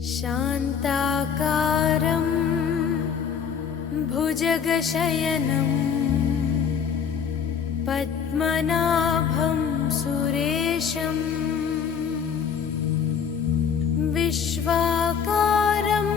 शान्ताकारं भुजगशयनं पद्मनाभं सुरेशं विश्वाकारं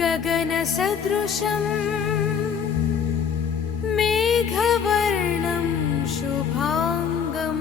गगनसदृशं मेघवर्णं शुभांगं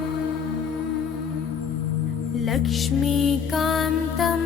लक्ष्मीकान्तं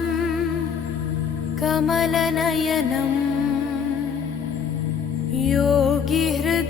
कमलनयनं योगिहृद्यानगम्यं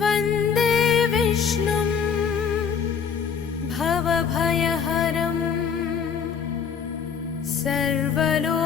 वन्दे विष्णुं भवभयहरं सर्वलोकैकनाथम्।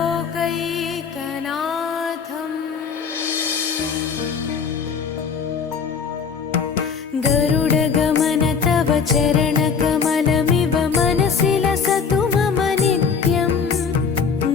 गरुडगमन तव चरणकमलमिव मनसि लसतु मम नित्यं।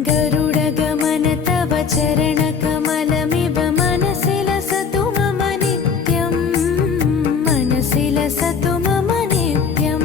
गरुडगमन तव चरणकमलमिव मनसि लसतु मम नित्यं। मनसि लसतु मम नित्यं।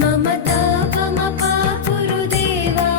मम तापमपाकुरु देवा,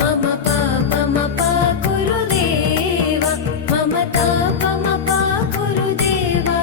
मम पापमपाकुरु देवा, मम तापमपाकुरु देवा,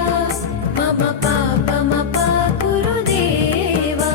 मम पापमपाकुरु देवा।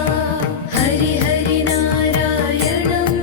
हरि हरि नारायणम्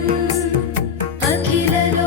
अखिललोकनायकम्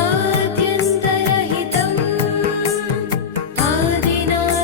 आद्यन्तरहितम् आदिनारायणम्।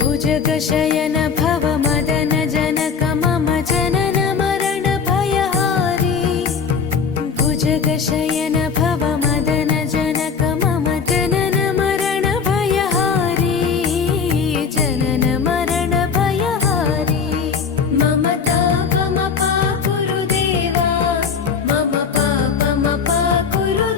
भुजगशयनं